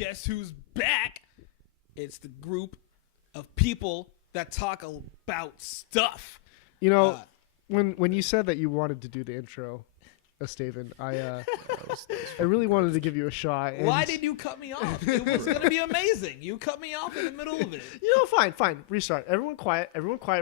guess who's back? It's the group of people that talk about stuff. You know, when you said that you wanted to do the intro, Estevan, I really wanted to give you a shot. And Why did you cut me off? It was going to be amazing. You cut me off in the middle of it. You know, fine. Restart. Everyone quiet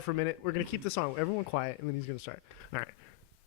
for a minute. We're going to keep this on. Everyone quiet, and then he's going to start. All right.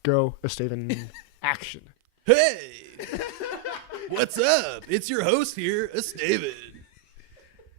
Go, Estevan. Action. Hey! What's up? It's your host here, Estevan.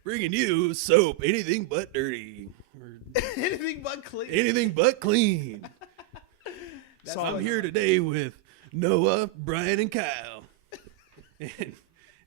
Bringing you soap, anything but dirty. Anything but clean. Anything but clean. I'm here today with Noah, Brian, and Kyle.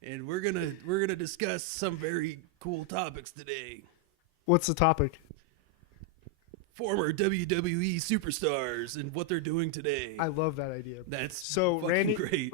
And we're gonna discuss some very cool topics today. What's the topic? Former WWE superstars and what they're doing today. I love that idea. That's so fucking great.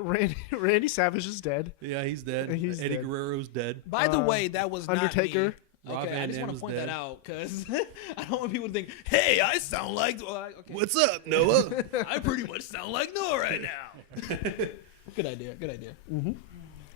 Randy Savage is dead. Yeah, he's dead. He's Eddie dead. Guerrero's dead. By the way, that was Undertaker. Not me. Rob Okay, Van I just Dam want to was point dead. that out because I don't want people to think, hey, I sound like... Okay. What's up, Noah? I pretty much sound like Noah right now. Good idea. Mm-hmm.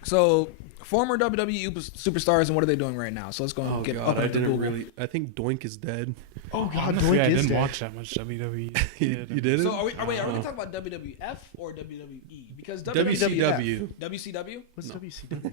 So, former WWE superstars, and what are they doing right now? So let's go and get up I into didn't Google. I think Doink is dead. Oh, God, Honestly, Doink I is didn't dead. watch that much WWE. You didn't? So are we talking about WWF or WWE? Because WCW. WCW? What's No. WCW?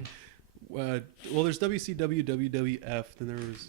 Well, there's WCW, WWF, then there was...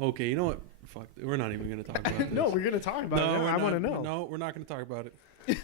Okay, you know what? Fuck, we're not even going to talk about this. No, we're going to talk about it. we're I not. want to know. No, we're not going to talk about it.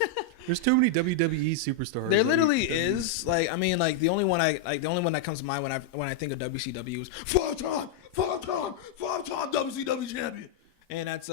There's too many WWE superstars. There literally is the only one that comes to mind when I think of WCW is five-time WCW champion, and that's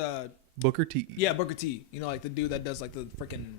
Booker T. yeah, Booker T. You know, like the dude that does like the freaking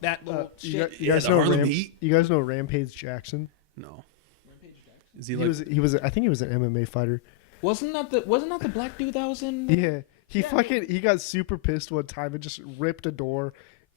that little You shit. guys the know Harlem Heat? You guys know Rampage Jackson? No. Rampage Jackson. Is he He was I think he was an MMA fighter. Wasn't that the black dude that was in? Yeah. He got super pissed one time and just ripped a door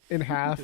in half.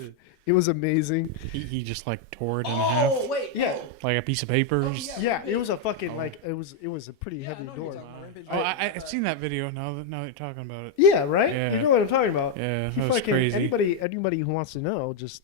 It was amazing. He just like tore it in half, Oh wait, Yeah. like a piece of paper. Yeah, it was a fucking it was a pretty Yeah, I heavy know what you're door. talking about, Rampage Oh, Jackson. I've seen that video. Now that you're talking about it. Yeah, right? Yeah. You know what I'm talking about. Yeah, He that was fucking crazy. anybody who wants to know, just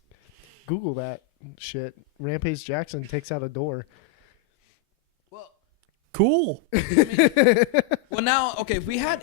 Google that shit. Rampage Jackson takes out a door. Well, Cool. well, now, okay, if we had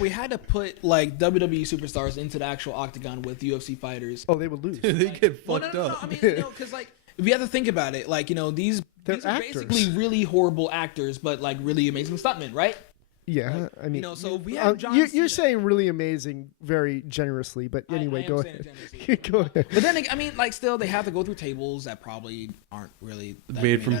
to put like WWE superstars into the actual octagon with UFC fighters, Oh, they would lose. They get well, fucked no, up. I mean, because like if you have to think about it, like these They're are actors. basically really horrible actors, but like really amazing stuntmen, right? Yeah, I mean, So if we have John you're Cena- saying really amazing, very generously, but anyway, I go am saying it ahead. generously. Go ahead. But then, I mean, like still, they have to go through tables that probably aren't really Made from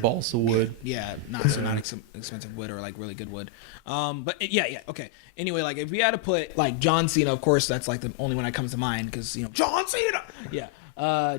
balsa wood. Yeah, not expensive wood or like really good wood. But yeah, okay. Anyway, like if we had to put like John Cena, of course, that's like the only one that comes to mind because John Cena. Yeah,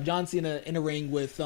John Cena in a ring with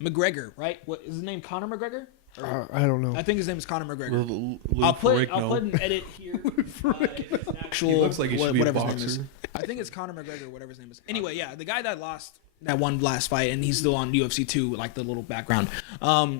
McGregor, right? What is his name? Conor McGregor? I don't know. I think his name is Conor McGregor. Lou I'll put Ferrigno. an edit here. It's an actual, He looks like he should be a whatever his name is. boxer. I think it's Conor McGregor, whatever his name is. Anyway, yeah, the guy that lost that one last fight, and he's still on UFC 2, like the little background.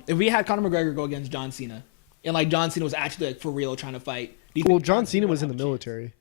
If we had Conor McGregor go against John Cena, and like John Cena was actually like for real trying to fight. Do you Well, think John Cena would was in have the a chance? military.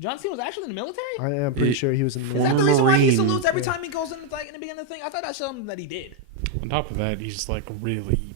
John Cena was actually in the military? I am pretty sure he was in the Is that military. the reason why he Marine. salutes every time he goes in like in the beginning of the thing? I thought that's something that he did. On top of that, he's like really,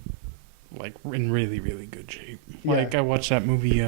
like in really, really good shape. Yeah. Like I watched that movie,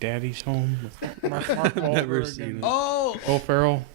Daddy's Home. With Mark Never Wahlberg seen and it. Oh, Will Ferrell.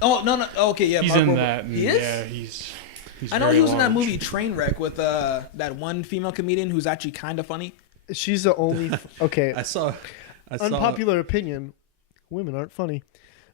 no. Okay, yeah. He's Mark in Wahlberg. that. And He is? Yeah, he's I know very he was in that large. movie Trainwreck with that one female comedian who's actually kind of funny. She's the only. Okay, I saw. unpopular opinion: women aren't funny.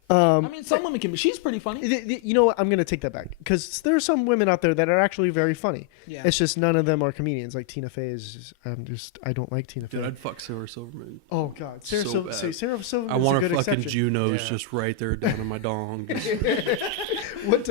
I mean, some women can be. She's pretty funny. You know what? I'm gonna take that back because there are some women out there that are actually very funny. Yeah. It's just none of them are comedians. Like Tina Fey is. I don't like Tina Fey. Dude, I'd fuck Sarah Silverman. Oh God, Sarah So Silverman. bad. Sarah Silverman. I want a her good fucking exception. Jew nose Yeah. just right there down in my dong. Just, What?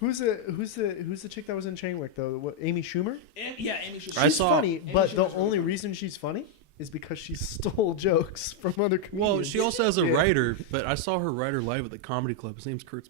Who's the chick that was in Chainwick though? What, Amy Schumer? Yeah, Amy. She's I She's saw- funny, but Schumer's the really only funny. reason she's funny is because she stole jokes from other comedians. well, she also has a Yeah. writer, but I saw her writer live at the comedy club. His name's Kurt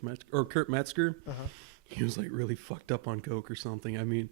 Metzger. Uh-huh. He was like really fucked up on coke or something. I mean,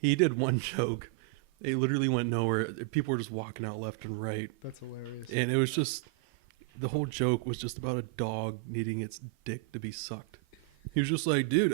he did one joke. It literally went nowhere. People were just walking out left and right. That's hilarious. And it was just, the whole joke was just about a dog needing its dick to be sucked. He was just like, dude,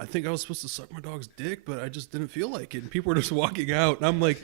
I think I was supposed to suck my dog's dick, but I just didn't feel like it. And people were just walking out, and I'm like,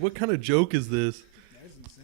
what kind of joke is this?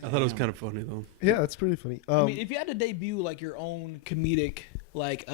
I thought it was kind of funny though. Yeah, that's pretty funny. I mean, if you had to debut like your own comedic, like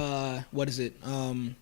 what is it?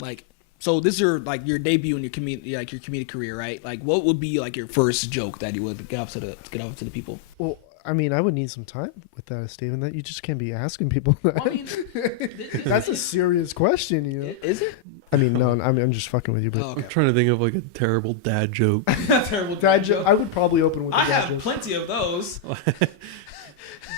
Like, so this is your debut in your comedic career, right? Like, what would be like your first joke that you would get off to the people? well, I mean, I would need some time with that, Steven. That you just can't be asking people that. Well, I mean, That's a serious question, you know. Is it? I mean, no, I'm just fucking with you, but Oh, okay. I'm trying to think of like a terrible dad joke. Terrible dad joke. I would probably open with a I dad have joke. plenty of those.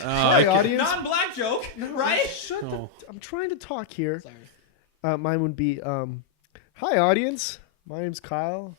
Hi, audience. Non-black joke, right? Shut Oh. the. I'm trying to talk here. Sorry. Mine would be, hi, audience. My name's Kyle.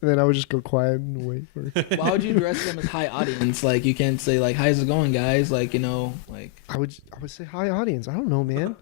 And then I would just go quiet and wait for. Why would you address them as hi audience? Like, you can't say like, how's it going, guys? Like, you know, like. I would say hi, audience. I don't know, man.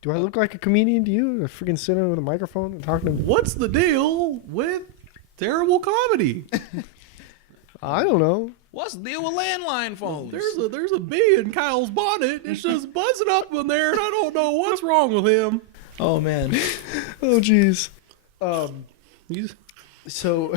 Do I look like a comedian to you? I freaking sit with a microphone and talking to. What's the deal with terrible comedy? I don't know. What's the deal with landline phones? There's a bee in Kyle's bonnet. It's just buzzing up in there, and I don't know what's wrong with him. Oh man. Oh, jeez. He's So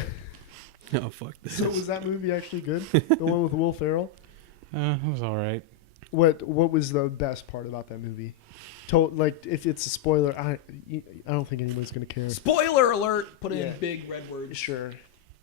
oh fuck this. So was that movie actually good? The one with Will Ferrell? It was all right. What was the best part about that movie? Like, if it's a spoiler, I don't think anyone's gonna care. Spoiler alert! Put Yeah. in big red words. Sure.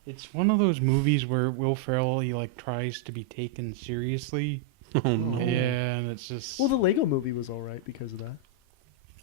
It's one of those movies where Will Ferrell, he like tries to be taken seriously. Oh no. Yeah, and it's just. Well, the Lego movie was all right because of that.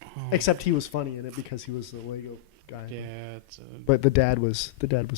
Oh, Except he was funny in it because he was the Lego guy. yeah, it's. But the dad was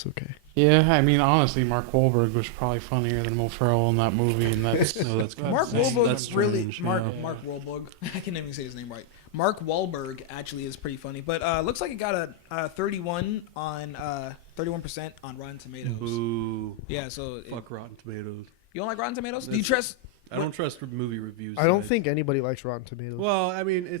okay. Yeah, I mean, honestly, Mark Wahlberg was probably funnier than Will Ferrell in that movie, and that's. No, that's Mark That's Wahlberg's really strange, Mark yeah. Mark Wahlberg. I can't even say his name right. Mark Wahlberg actually is pretty funny, but looks like it got a 31% on Rotten Tomatoes. Boo. Yeah, so Fuck Rotten Tomatoes. you don't like Rotten Tomatoes? Do you That's- trust? I don't trust movie reviews. I don't sites. think anybody likes Rotten Tomatoes. Well, I mean, it's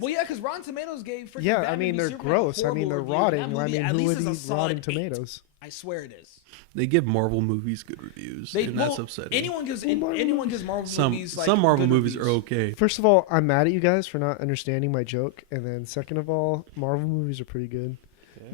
Well, yeah, because Rotten Tomatoes gave freaking yeah, I Batman mean v they're Superman gross. I horrible mean they're review. rotting. That I movie mean at who least would is a eat solid Rotten 8. Tomatoes? I swear it is. they give Marvel movies good reviews, and that's well, upsetting. Anyone gives Marvel anyone gives Marvel some movies like some Marvel good movies reviews. are okay. First of all, I'm mad at you guys for not understanding my joke, and then second of all, Marvel movies are pretty good.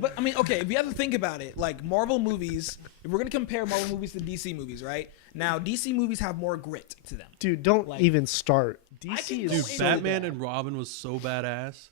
But I mean, okay, if you have to think about it, like Marvel movies, if we're gonna compare Marvel movies to DC movies, right? Now DC movies have more grit to them. Dude, don't Like- even start. can DC go is Dude, in- so Batman bad. and Robin was so badass.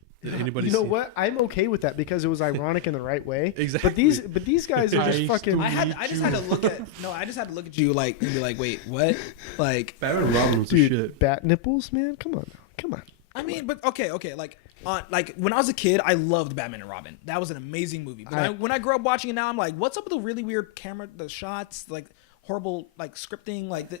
Did anybody You know see? what? I'm okay with that because it was ironic in the right way. Exactly. But these guys are just I fucking. I just had to look at I just had to look at you like and be like, wait, what? Like, Batman and Robin was the Dude, shit. bat nipples, man. Come on, now. Come on. I mean, but okay, like when I was a kid, I loved Batman and Robin. That was an amazing movie. But when I grew up watching it now, I'm like, what's up with the really weird camera, the shots, like horrible like scripting, like the,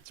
It's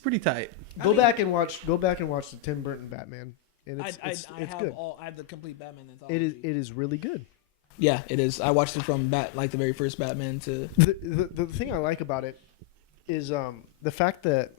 pretty tight. Go back and watch the Tim Burton Batman, and it's I have good. I have the complete Batman anthology. It is really good. Yeah, it is. I watched it from the very first Batman to. The thing I like about it is the fact that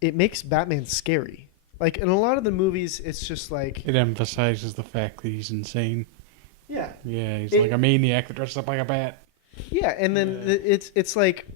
it makes Batman scary. Like in a lot of the movies, it's just like It emphasizes the fact that he's insane. yeah, Yeah, he's It- like a maniac that dresses up like a bat. yeah, and then it's like,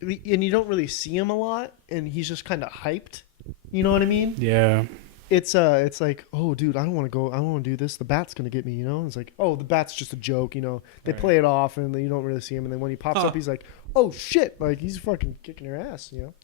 and you don't really see him a lot, and he's just kind of hyped. You know what I mean? Yeah. It's like, oh, dude, I don't want to go. I don't want to do this. The bat's gonna get me. You know? It's like, oh, the bat's just a joke. You know? They Right. play it off, and then you don't really see him. And then when he pops up, he's like, oh shit! Like he's fucking kicking your ass. You know?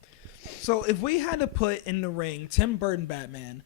So if we had to put in the ring Tim Burton Batman,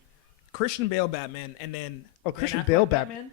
Christian Bale Batman, and then Oh, Ben Christian Affleck Bale Batman.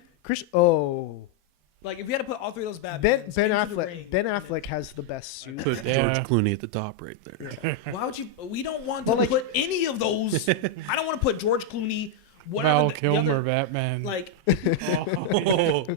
Like if we had to put all three of those Batmans, Ben into the Affleck. ring, Ben Affleck has the best suit. Put Yeah. George Clooney at the top right there. Why would you? We don't want Well, to like- put any of those. I don't want to put George Clooney. Whatever Val the Kilmer other- Batman. Like, Oh,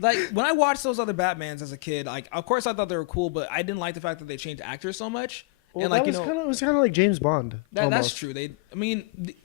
like when I watched those other Batmans as a kid, like of course I thought they were cool, but I didn't like the fact that they changed actors so much. Well, and like that was kind of like James Bond. that's almost. true.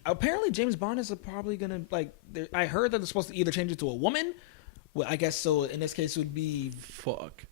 Apparently James Bond is probably gonna like. I heard that they're supposed to either change it to a woman. Well, I guess so. In this case, it would be fuck.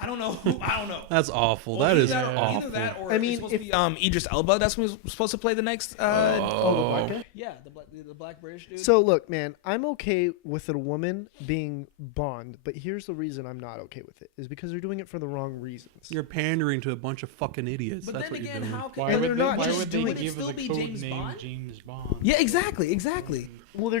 I don't know. I don't know. That's awful. Well, that is either awful. that or I mean, it's supposed to be Idris Elba. That's who's supposed to play the next. Oh, the black guy? Yeah, the black British dude. So look, man, I'm okay with a woman being Bond, but here's the reason I'm not okay with it is because they're doing it for the wrong reasons. You're pandering to a bunch of fucking idiots. but That's then what again, you're doing. how can Why And would they're they, not why just would they doing- would it give still the be code James name Bond? James Bond? Yeah, exactly. Well, they're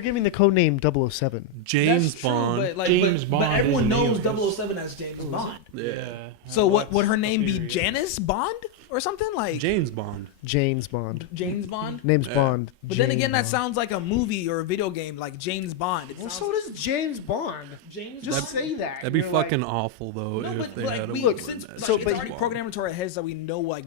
giving the code name 007. James That's true, Bond. but, like, James but Bond everyone is knows Neo's. 007 as James Bond. Yeah. So Well, would her that's name be period. Janice Bond or something like James Bond. James Bond. James Bond? Name's Yeah. Bond. But then James again, that Bond. sounds like a movie or a video game, like James Bond. It Well, sounds, so does James Bond. James Just Bond? say that. That'd be You're like- fucking awful though No, if but they like had a we woman since as like, so, it's but- already programmed into our heads that we know like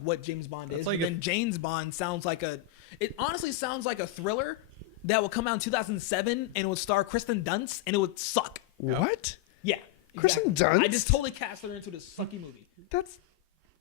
what James Bond is. That's But like then if- James Bond sounds like a. It honestly sounds like a thriller that will come out in 2007 and it would star Kristen Dunst and it would suck. What? Yeah, Kristen exactly. I Dunst? just totally cast her into this sucky movie. That's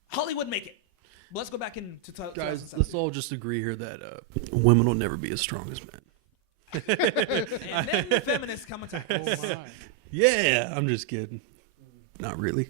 Hollywood make it. But let's go back into Guys, 2007. let's all just agree here that women will never be as strong as men. And then the feminists come and talk. Oh my. Yeah, I'm just kidding. Not really.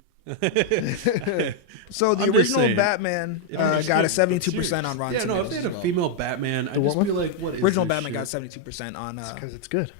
So the I'm just original saying. Batman If I'm just got a kidding, 72% on Rotten Yeah, no, if Tomatoes they had as a well. female Batman, I'd what just one? be like, what is Original this Batman got shit? 72% on. because it's good.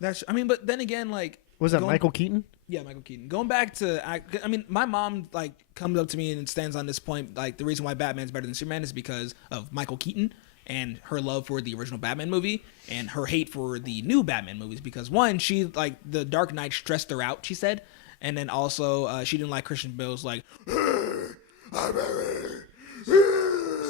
That's. I mean, but then again, like. Was that going- Michael Keaton? Yeah, Michael Keaton. Going back to, I mean, my mom like comes up to me and stands on this point. Like the reason why Batman's better than Superman is because of Michael Keaton and her love for the original Batman movie and her hate for the new Batman movies. Because one, she like the Dark Knight stressed her out. She said, and then also she didn't like Christian Bale's like.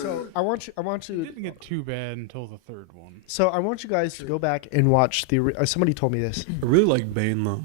So I want It you. didn't get too bad until the third one. So I want you guys to go back and watch the. Somebody told me this. I really like Bane though.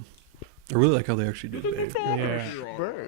I really like how they actually did Bane. Yeah.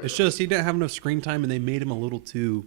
It's just he didn't have enough screen time, and they made him a little too.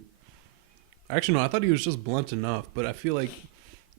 Actually, no, I thought he was just blunt enough, but I feel like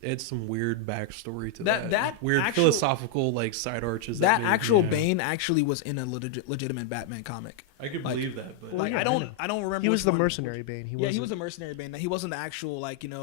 it's some weird backstory to that. That weird actual- philosophical like side arches. That made- actual yeah. Bane actually was in a legitimate Batman comic. I could like- believe that, but Well, Like yeah, I I don't know. remember. He was which the one. mercenary Bane. He was a mercenary Bane. He wasn't the actual like I'm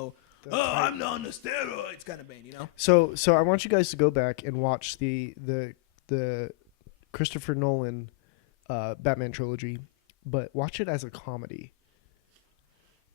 on the steroids kind of Bane. So I want you guys to go back and watch the Christopher Nolan Batman trilogy, but watch it as a comedy.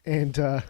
And this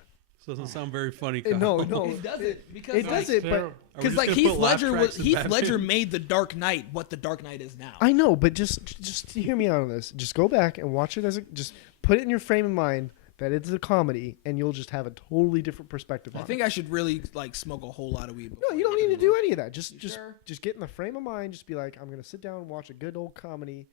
doesn't sound very funny. no, Kyle. no, It doesn't because it like, doesn't. But Are we because just like gonna Heath put laugh Ledger tracks in Heath Batman? Ledger made the Dark Knight what the Dark Knight is now. I know, but just hear me out on this. Just go back and watch it as a just put it in your frame of mind that it's a comedy, and you'll just have a totally different perspective on I it. think I should really like smoke a whole lot of weed. No, you don't need to do any of that. Just sure? just get in the frame of mind. Just be like, I'm gonna sit down and watch a good old comedy,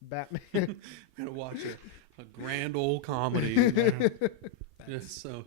Batman. I'm gonna watch a grand old comedy. Yeah, so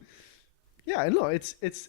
Yeah, no, it should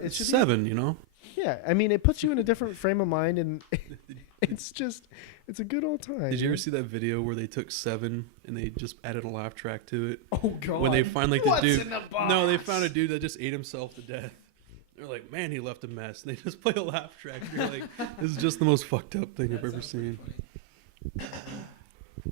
be, 7, you know. yeah. I mean, it puts you in a different frame of mind, and it's a good old time. Did you ever see that video where they took 7 and they just added a laugh track to it? Oh God! When they find like the What's dude, in the box? no, they found a dude that just ate himself to death. They're like, man, he left a mess. And they just play a laugh track. And you're like, this is just the most fucked up thing I've ever seen.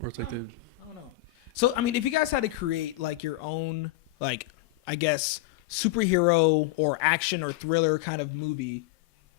Or it's like the I don't know. So I mean, if you guys had to create like your own like I guess superhero or action or thriller kind of movie,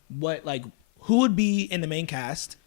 what like who would be in the main cast,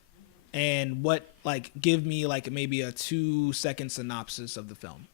and what like give me like maybe a 2-second synopsis of the film,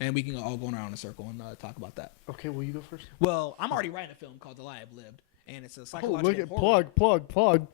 and we can all go around in a circle and talk about that. Okay, will you go first? Well, I'm already writing a film called The Lie I've Lived, and it's a Oh, psychological look at horror. plug.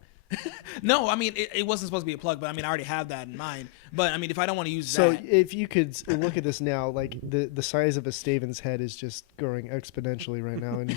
No, I mean it wasn't supposed to be a plug, but I mean I already have that in mind. But I mean if I don't want to use So that, if you could look at this now, like the size of a Staven's head is just growing exponentially right now, and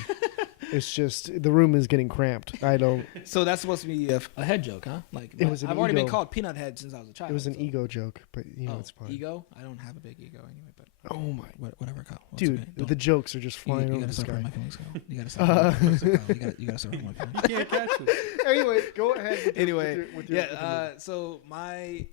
it's just the room is getting cramped. I don't. so that's supposed to be a head joke, huh? Like It was an I've already been ego. called Peanut Head since I was a child. It was an so- ego joke, but you know Oh, it's fine. ego? I don't have a big ego anyway, but Oh my whatever, Kyle. What's dude, okay? Don't- the jokes are just you, flying you over gotta the start hurting sky. my feelings, Kyle. You gotta start hurting my feelings, Kyle. You gotta start hurting my feelings. you can't catch it. Anyway, go ahead. With your, Anyway, with your, yeah. So I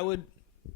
would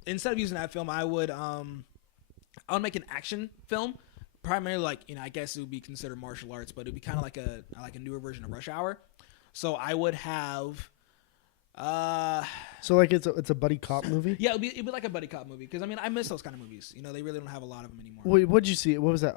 instead of using that film, I would make an action film, primarily like I guess it would be considered martial arts, but it'd be kind of like a newer version of Rush Hour. So I would have. so like it's a buddy cop movie. Yeah, it'd be like a buddy cop movie because I mean I miss those kind of movies. They really don't have a lot of them anymore. Wait, what'd you see? What was that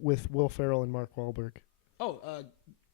with Will Ferrell and Mark Wahlberg? Oh,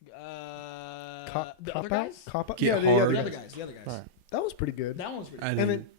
the Cop other Out? guys. Cop Out? Get yeah, Hard. The other guys. All right. That was pretty good. That one was pretty. I good. And didn't. then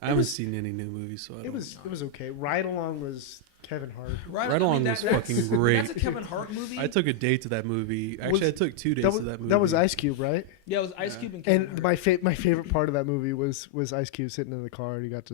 I haven't seen any new movies, so I It don't was know. it was okay. Ride Along was Kevin Hart. Ride Along was fucking great. That's a Kevin Hart movie. I took a date to that movie. Actually, I took 2 days That to was, that movie. that was Ice Cube, right? Yeah, it was Ice Cube and Kevin And Hart. my favorite part of that movie was Ice Cube sitting in the car and he got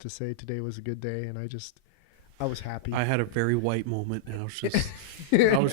to say today was a good day, and I was happy. I had a very white moment, and I was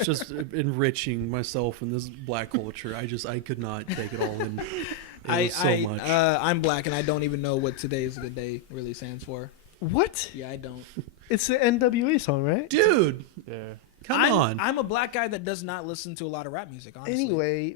just enriching myself in this black culture. I could not take it all in. It was so much. I'm black, and I don't even know what today is a good day really stands for. What? Yeah, I don't. It's the NWA song, right? Dude, Yeah. come I'm, on. I'm a black guy that does not listen to a lot of rap music, honestly. Anyway,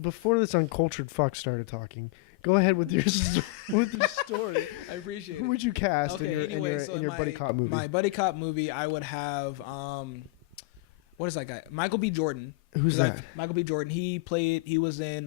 before this uncultured fuck started talking, go ahead with your with your story. I appreciate Who it. would you cast Okay, in anyway, your so in your buddy cop movie? My buddy cop movie, I would have what is that guy? Michael B. Jordan. Who's that? Michael B. Jordan. He was in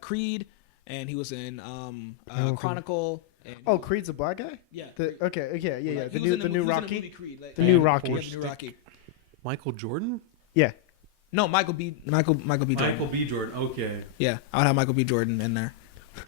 Creed, and he was in okay. Chronicle. And Oh, Creed's a black guy. yeah. Okay, yeah. Like, The he was in new he was in Rocky. movie Creed, like, The new yeah, Rocky. yeah, the new Rocky. Michael Jordan? Yeah. No, Michael B. Jordan. Michael B. Jordan. Okay. Yeah, I would have Michael B. Jordan in there.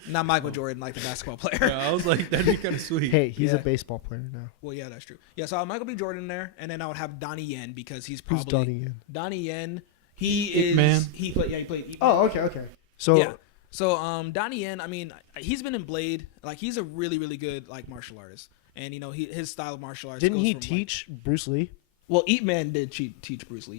Not Michael Jordan, like the basketball player. Yeah, I was like, that'd be kind of sweet. Hey, he's a Yeah. baseball player now. Well, yeah, that's true. Yeah, so I have Michael B. Jordan in there, and then I would have Donnie Yen because he's Who's probably Donnie Yen? Donnie Yen. He Ip is. Man. He played Ip Man. Oh, okay. So Yeah. So Donnie Yen, I mean, he's been in Blade. Like, he's a really, really good like martial artist, and his style of martial arts. didn't goes he from, teach Bruce Lee? Well, Ip Man did teach Bruce Lee.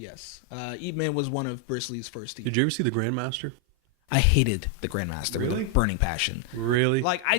Yes, Ip Man was one of Bruce Lee's first teachers. Did you ever see The Grandmaster? I hated the Grandmaster with Really? a burning passion. Really? Like, I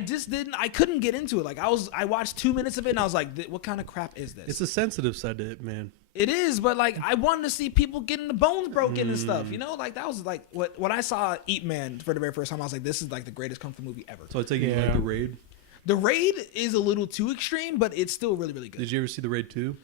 couldn't get into it. Like, I watched 2 minutes of it and I was like, what kind of crap is this? It's a sensitive side to it, man. It is, but like, I wanted to see people getting the bones broken and stuff, Like, that was like when I saw Ip Man for the very first time, I was like, this is like the greatest kung fu movie ever. So I take it you like Yeah. The Raid? The Raid is a little too extreme, but it's still really, really good. Did you ever see The Raid 2?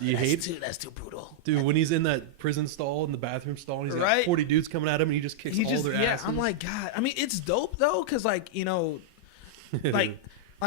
You hate? That's too brutal. Dude, when he's in that prison stall, in the bathroom stall, and he's got Right. 40 dudes coming at him, and he just kicks all their asses. I'm like, God. I mean, it's dope though, because like, like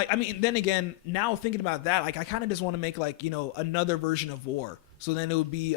I mean, then again, now thinking about that, like, I kind of just want to make like, another version of War. So then it would be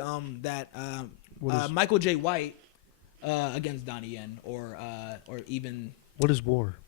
Michael J. White against Donnie Yen, or even What is war?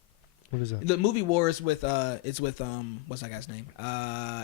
What is that? the movie War is with what's that guy's name?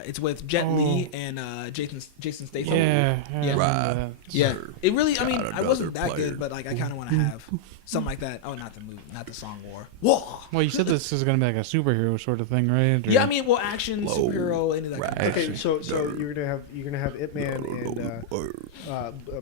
It's with Jet Li and Jason Statham. Yeah. I Yeah. remember Right. that. Yeah, Sir, it really. I mean, got I wasn't that another player. good, but like, I kind of want to have something like that. Oh, not the movie, not the song War. War. Well, you said this is gonna be like a superhero sort of thing, right? Or- Yeah, I mean, well, action, Low superhero, any of that. Kind of rat. stuff. Okay, so you're gonna have Ip Man and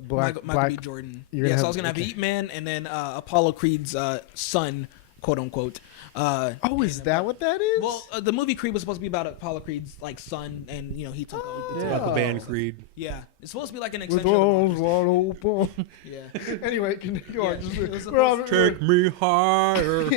Black Michael B. Jordan. you're gonna Yeah, so I have- was gonna have okay. Ip Man and then Apollo Creed's son, quote unquote. Oh, is that what that is? Well, the movie Creed was supposed to be about Apollo Creed's like son, and he took over. It's about the band Creed. Yeah, it's supposed to be like an with extension. Of arms the wide open. yeah. Anyway, go on. Yeah, Just, it was we're all- Take me higher.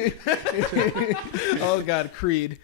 Oh God, Creed,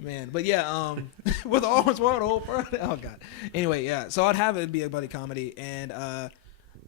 man. But yeah, with arms wide open. Oh God. Anyway, yeah. So I'd have it be a buddy comedy, and I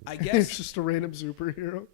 it's guess just a random superhero.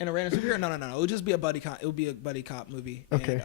in a random superhero. No. It would just be a buddy cop. It would be a buddy cop movie. Okay.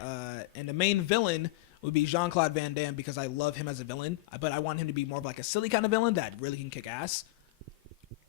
And the main villain would be Jean-Claude Van Damme because I love him as a villain, but I want him to be more of like a silly kind of villain that really can kick ass.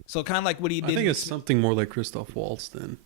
So kind of like what he did. I think it's something more like Christoph Waltz then.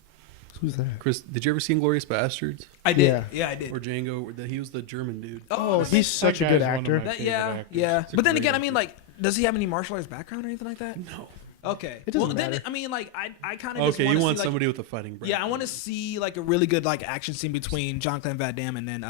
Who's that? Chris, did you ever see Inglourious Bastards? I did. Yeah. Yeah, I did. Or Django? He was the German dude. Oh, that he's makes- such a That good guy's one of actor. my that, favorite yeah, actors. yeah. He's a But then great again, I actor. mean, like, does he have any martial arts background or anything like that? No. Okay. It doesn't Then matter. I mean, like, I kind of Okay, you want see, like, somebody with a fighting brain. yeah, I want to see like a really good like action scene between Jean-Claude Van Damme and then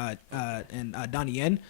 Donnie Yen.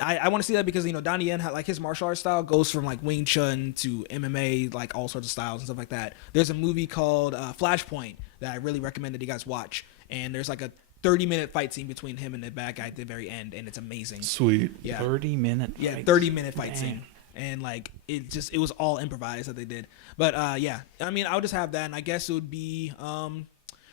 I want to see that because Donnie Yen had like his martial arts style goes from like Wing Chun to MMA, like all sorts of styles and stuff like that. There's a movie called Flashpoint that I really recommend that you guys watch, and there's like a 30-minute fight scene between him and the bad guy at the very end, and it's amazing. Sweet. Yeah, 30-minute. yeah, fights. 30-minute fight Dang. scene. And like it was all improvised that they did. But yeah, I mean, I would just have that, and I guess it would be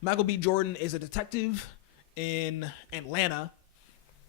Michael B. Jordan is a detective in Atlanta,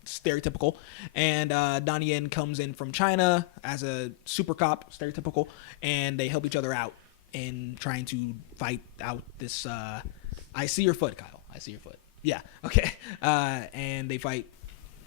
stereotypical, and Donnie Yen comes in from China as a super cop, stereotypical, and they help each other out in trying to fight out this. I see your foot, Kyle. I see your foot. Yeah. Okay. And they fight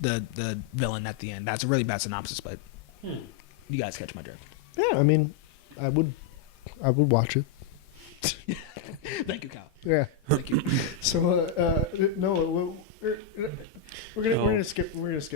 the villain at the end. That's a really bad synopsis, but. You guys catch my drift. Yeah, I mean, I would watch it. Thank you, Kyle. Yeah. Thank you. So Noah, we're gonna skip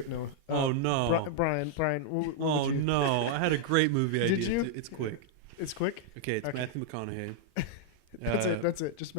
Noah. Oh no. Brian, what Oh would you? no. I had a great movie idea. Did you? It's quick. It's quick. Okay, it's Okay. Matthew McConaughey. That's it. Just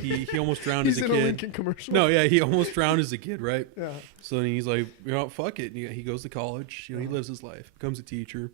He almost drowned he's as a in a kid. Lincoln commercial. No, yeah, he almost drowned as a kid, right? Yeah. So then he's like, fuck it. And he goes to college. He lives his life, becomes a teacher.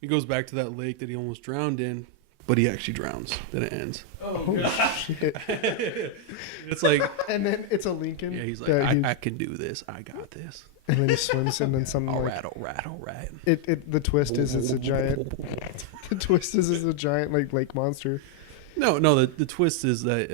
He goes back to that lake that he almost drowned in, but he actually drowns. Then it ends. Oh, God. Shit. It's like, And then it's a Lincoln. yeah, he's like, that I can do this. I got this. And then he swims, and then something All like right, all right. the twist is it's a giant. The twist is it's a giant like lake monster. No, the twist is that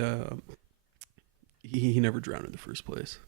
he never drowned in the first place.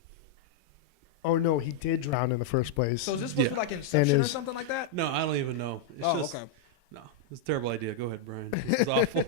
Oh no, he did drown in the first place. So is this supposed to be like Inception And or his- something like that? No, I don't even know. It's just, okay. no, it's a terrible idea. Go ahead, Brian. This is awful.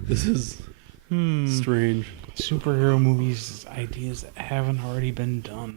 This is Hmm. strange. Superhero movies, ideas that haven't already been done.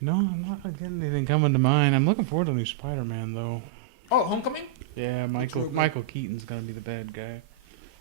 No, I'm not getting anything coming to mind. I'm looking forward to new Spider-Man though. Oh, Homecoming? Yeah, real good. Michael Keaton's gonna be the bad guy,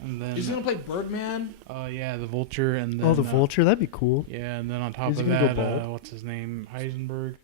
and then He's gonna play Birdman. yeah, the Vulture, and then the Vulture, that'd be cool. Yeah, and then on top Is he of gonna go that, bald? what's his name? Heisenberg.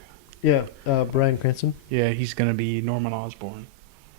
Yeah, Bryan Cranston. Yeah, he's gonna be Norman Osborn.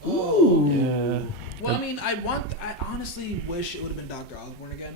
Oh. Yeah. Well, I mean, I honestly wish it would have been Dr. Osborn again.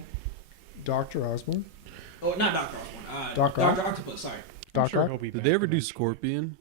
Dr. Osborn. Oh, not Dr. Osborn. Doc Ock? Dr. Octopus, sorry. I'm Doc sure Ock? he'll be Did back they ever do eventually. Scorpion?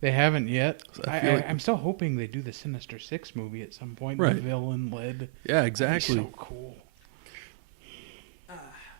They haven't yet. I feel like- I'm still hoping they do the Sinister Six movie at some point. Right. The villain led. Yeah, exactly. So cool.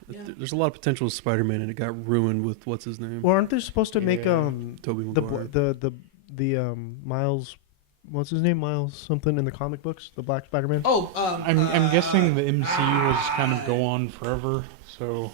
Yeah. There's a lot of potential with Spider-Man, and it got ruined with what's his name, Well, aren't they supposed to make Yeah. Tobey the Maguire. the Miles, what's his name, Miles something in the comic books, the Black Spider-Man? Oh, I'm guessing the MCU was kind of go on forever, so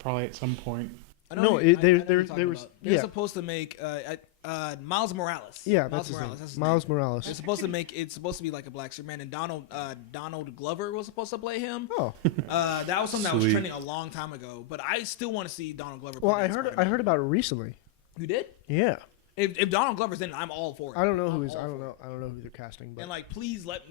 probably at some point. I know No, who- I know they who you're talking were about. They're yeah, supposed to make Miles Morales. yeah, Miles that's his Morales. name. That's his Miles name. Morales. It's supposed to make. It's supposed to be like a black Superman, and Donald Glover was supposed to play him. Oh, That was something that was Sweet. trending a long time ago. But I still want to see Donald Glover. Play well, I that heard Spider-Man. about it recently. You did? Yeah, If Donald Glover's in it, I'm all for it. I don't know I'm who is. all I don't for know. I don't know who they're casting, but And like, please let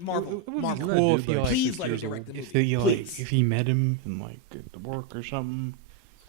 Marvel. It would be Marvel. That cool dude, if he like, like Please 6 let him years direct the old. movie. if he like Please. if he met him and like at work or something.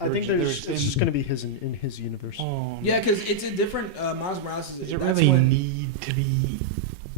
I think there's it's just going to be his in his universe. Oh, Yeah, because it's a different. Miles Morales is. Does it that's really what- need to be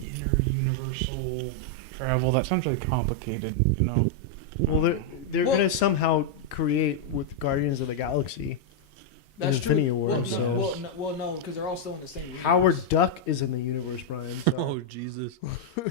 inter-universal travel? That sounds really complicated, you know. Well, they're Well- going to somehow create with Guardians of the Galaxy. That's Infinity true. War, Well, so- no, because they're all still in the same. Universe. Howard Duck is in the universe, Brian. So. Oh Jesus!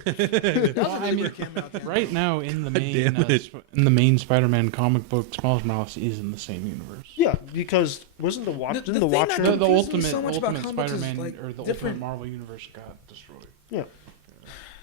That was a really weird cameo out there. Right now, in the main damn it. in the main Spider-Man comic books, Miles Morales is in the same universe. Yeah, because wasn't the Watch? The Didn't the thing that Watcher? The confuses me ultimate so much about ultimate comics is, Spider-Man like, or the different- ultimate Marvel universe got destroyed. Yeah,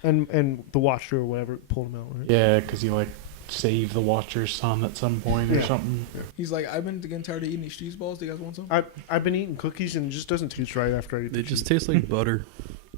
and the Watcher or whatever pulled him out, right? Yeah, because he like saved the Watcher's son at some point or Yeah. something. He's like, I've been getting tired of eating these cheese balls. Do you guys want some? I've been eating cookies and it just doesn't taste right after I eat. They the just cheese. taste like butter.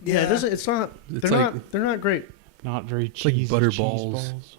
Yeah, it doesn't. It's not. It's They're not great. Not very like cheesy butter cheese balls.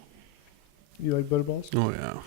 You like butterballs? Oh yeah.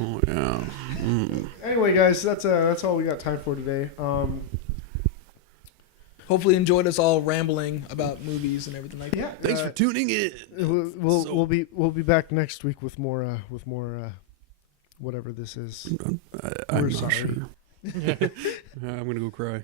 Oh yeah. Mm. Anyway, guys, that's all we got time for today. Hopefully, enjoyed us all rambling about movies and everything like that. Yeah. Thanks for tuning in. We'll be back next week with more whatever this is. I'm We're not sorry. sure. I'm gonna go cry.